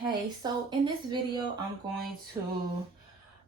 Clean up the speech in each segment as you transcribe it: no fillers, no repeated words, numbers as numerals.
Hey, so in this video, I'm going to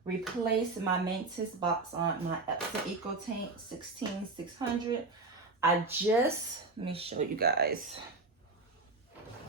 replace my maintenance box on my Epson Eco Tank 16600. Let me show you guys.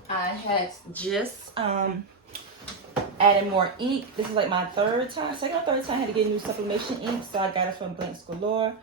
I had just added more ink. This is like my second or third time I had to get new sublimation ink, so I got it from Blanks Galore.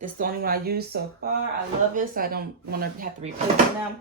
This is the only one I used so far. I love it, so I don't want to have to replace it now.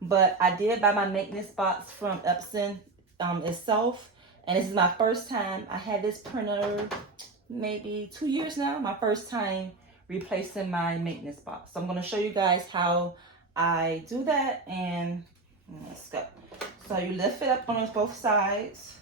But I did buy my maintenance box from Epson itself, and this is my first time. I had this printer maybe 2 years now. My first time replacing my maintenance box. So I'm going to show you guys how I do that, and let's go. So you lift it up on both sides.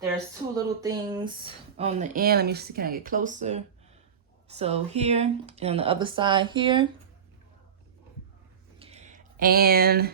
There's two little things on the end. Let me see, can I get closer? So here, and on the other side here. And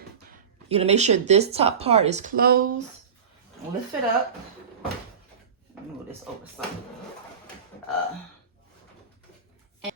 you're gonna make sure this top part is closed. Lift it up. Move this over some.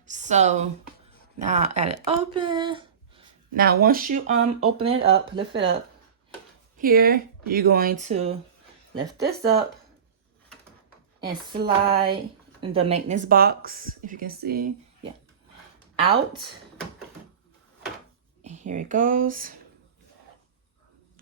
So now I got it open. Now once you open it up, lift it up. Here you're going to lift this up and slide the maintenance box, if you can see, yeah, out. And here it goes,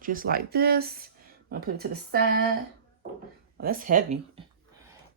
just like this. I'm gonna put it to the side. Oh, that's heavy.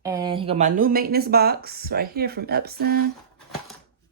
And here go my new maintenance box right here from Epson.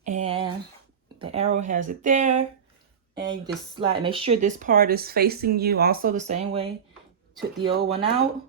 And the arrow has it there. And you just slide, make sure this part is facing you also the same way. Took the old one out.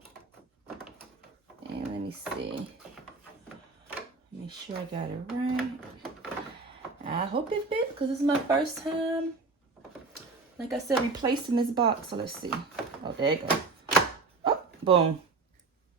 And let me see. Make sure I got it right. I hope it fits because this is my first time, like I said, replacing this box. So let's see. Oh, there you go. Oh, boom.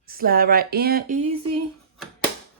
Slide right in, easy.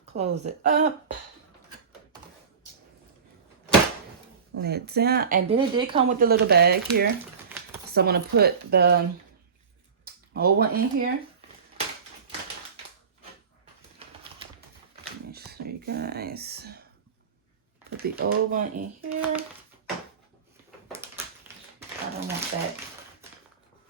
Close it up. Lay it down. And then it did come with a little bag here. So I'm going to put the old one in here. Let me show you guys. Put the old one in here. I don't want that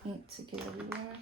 ink to get everywhere.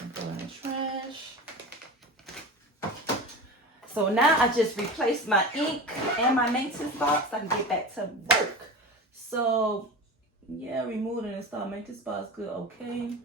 And throw it in the trash. So now I just replaced my ink and my maintenance box so I can get back to work. So yeah, remove and install maintenance box, good, okay.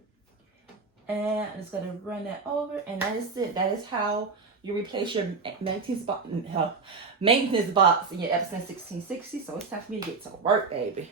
And I'm just gonna run that over, and that is it. That is how you replace your maintenance box in your Epson 1660. So it's time for me to get to work, baby.